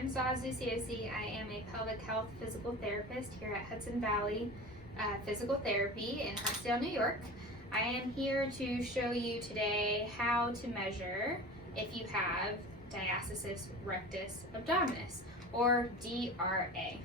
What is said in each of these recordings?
I'm Zazu COC. I am a pelvic health physical therapist here at Hudson Valley Physical Therapy in Huntsdale, New York. I am here to show you today how to measure if you have Diastasis Rectus Abdominus, or DRA.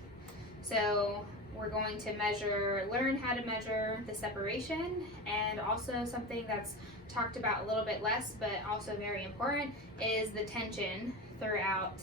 So we're going to learn how to measure the separation, and also something that's talked about a little bit less but also very important is the tension throughout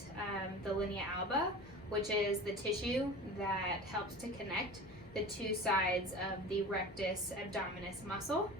the linea alba, which is the tissue that helps to connect the two sides of the rectus abdominis muscle.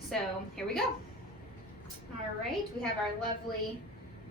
So here we go. All right, we have our lovely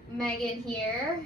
Megan here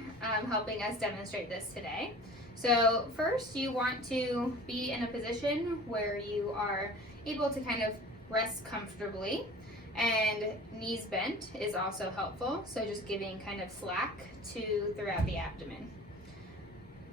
helping us demonstrate this today. So first, you want to be in a position where you are able to kind of rest comfortably, and knees bent is also helpful, so just giving kind of slack throughout the abdomen.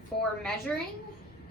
For measuring,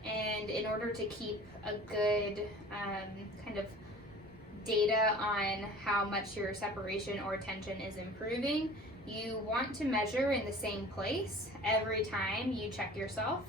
and in order to keep a good kind of data on how much your separation or tension is improving, you want to measure in the same place every time you check yourself,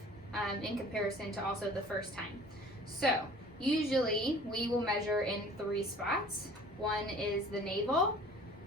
in comparison to also the first time. So usually we will measure in 3 spots. 1 is the navel,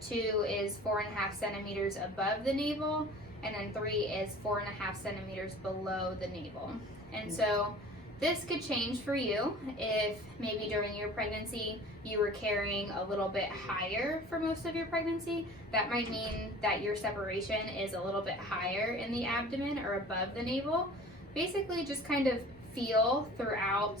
2 is 4.5 centimeters above the navel, and then 3 is 4.5 centimeters below the navel. And so this could change for you if maybe during your pregnancy you were carrying a little bit higher for most of your pregnancy. That might mean that your separation is a little bit higher in the abdomen or above the navel. Basically just kind of feel throughout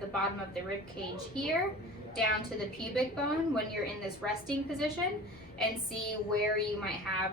the bottom of the rib cage here down to the pubic bone when you're in this resting position, and see where you might have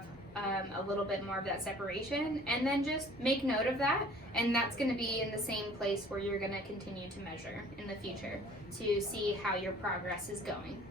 a little bit more of that separation, and then just make note of that, and that's going to be in the same place where you're going to continue to measure in the future to see how your progress is going.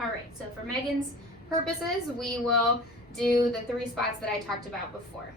All right, so for Megan's purposes, we will do the 3 spots that I talked about before.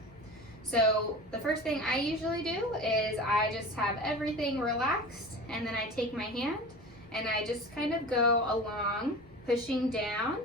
So the first thing I usually do is I just have everything relaxed, and then I take my hand and I just kind of go along, pushing down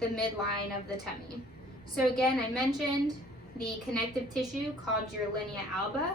the midline of the tummy. So again, I mentioned the connective tissue called your linea alba.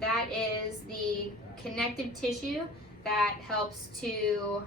That is the connective tissue that helps to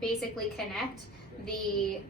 basically connect the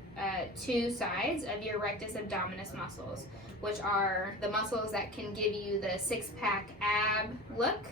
2 sides of your rectus abdominis muscles, which are the muscles that can give you the 6-pack ab look.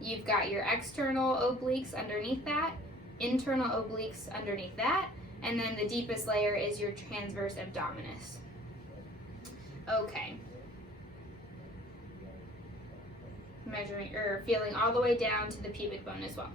You've got your external obliques underneath that, internal obliques underneath that, and then the deepest layer is your transverse abdominis. Okay. Measuring or feeling all the way down to the pubic bone as well.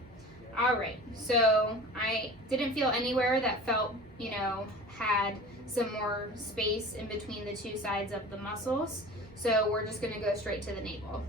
All right, so I didn't feel anywhere that felt, had some more space in between the 2 sides of the muscles. So we're just gonna go straight to the navel.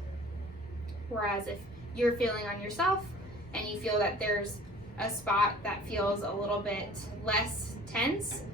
Whereas if you're feeling on yourself and you feel that there's a spot that feels a little bit less tense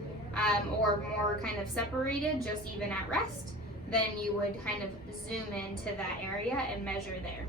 or more kind of separated, just even at rest, then you would kind of zoom into that area and measure there.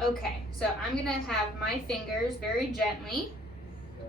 Okay, so I'm gonna have my fingers very gently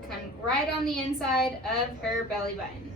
come right on the inside of her belly button.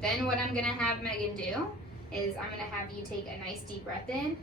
Then what I'm gonna have Megan do is I'm gonna have you take a nice deep breath in.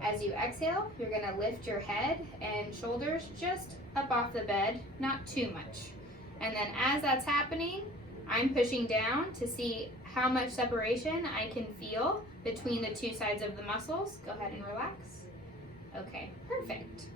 As you exhale, you're gonna lift your head and shoulders just up off the bed, not too much. And then as that's happening, I'm pushing down to see how much separation I can feel between the 2 sides of the muscles. Go ahead and relax. Okay, perfect.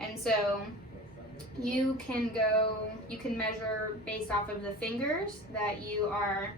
And so you can measure based off of the fingers that you are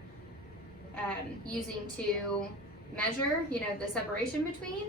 using to measure, the separation between,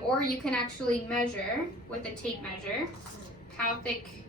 or you can actually measure with a tape measure how thick,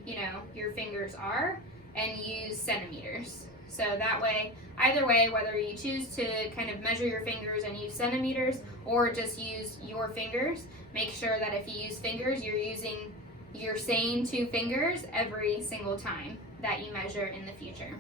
your fingers are, and use centimeters. So that way, either way, whether you choose to kind of measure your fingers and use centimeters, or just use your fingers, make sure that if you use fingers, you're saying 2 fingers every single time that you measure in the future.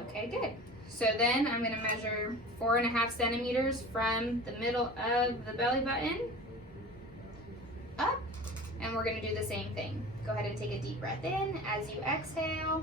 Okay, good. So then I'm going to measure 4.5 centimeters from the middle of the belly button up, and we're going to do the same thing. Go ahead and take a deep breath in as you exhale.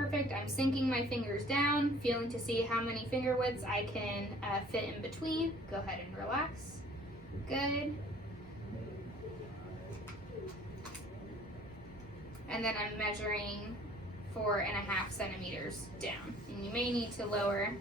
perfect. I'm sinking my fingers down, feeling to see how many finger widths I can fit in between. Go ahead and relax. Good. And then I'm measuring 4.5 centimeters down. And you may need to lower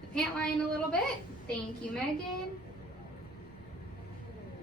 the pant line a little bit. Thank you, Megan.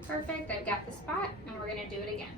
Perfect, I've got the spot, and we're gonna do it again.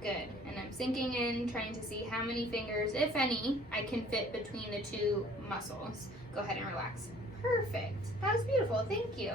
Good, and I'm sinking in, trying to see how many fingers, if any, I can fit between the two muscles. Go ahead and relax. Perfect, that was beautiful, thank you.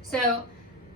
So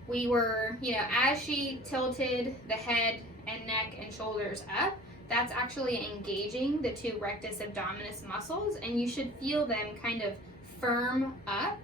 we were, as she tilted the head and neck and shoulders up, that's actually engaging the two rectus abdominis muscles, and you should feel them kind of firm up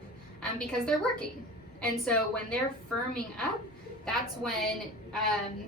because they're working. And so when they're firming up, that's when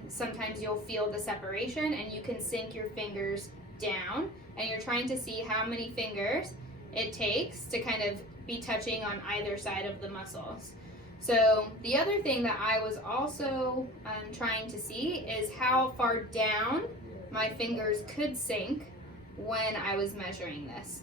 sometimes you'll feel the separation and you can sink your fingers down, and you're trying to see how many fingers it takes to kind of be touching on either side of the muscles. So the other thing that I was also trying to see is how far down my fingers could sink when I was measuring this.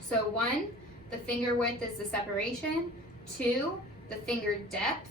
So 1, the finger width is the separation. 2, the finger depth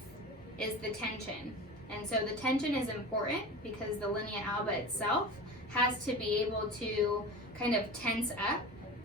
is the tension. And so the tension is important because the linea alba itself has to be able to kind of tense up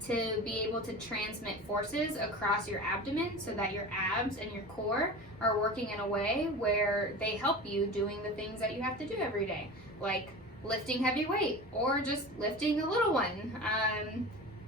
to be able to transmit forces across your abdomen so that your abs and your core are working in a way where they help you doing the things that you have to do every day, like lifting heavy weight or just lifting a little one,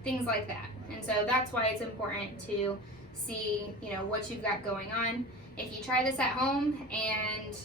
things like that. And so that's why it's important to see, what you've got going on. If you try this at home and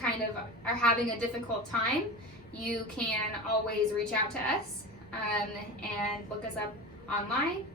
kind of are having a difficult time, you can always reach out to us and look us up online,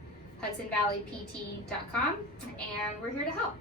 HudsonValleyPT.com, and we're here to help.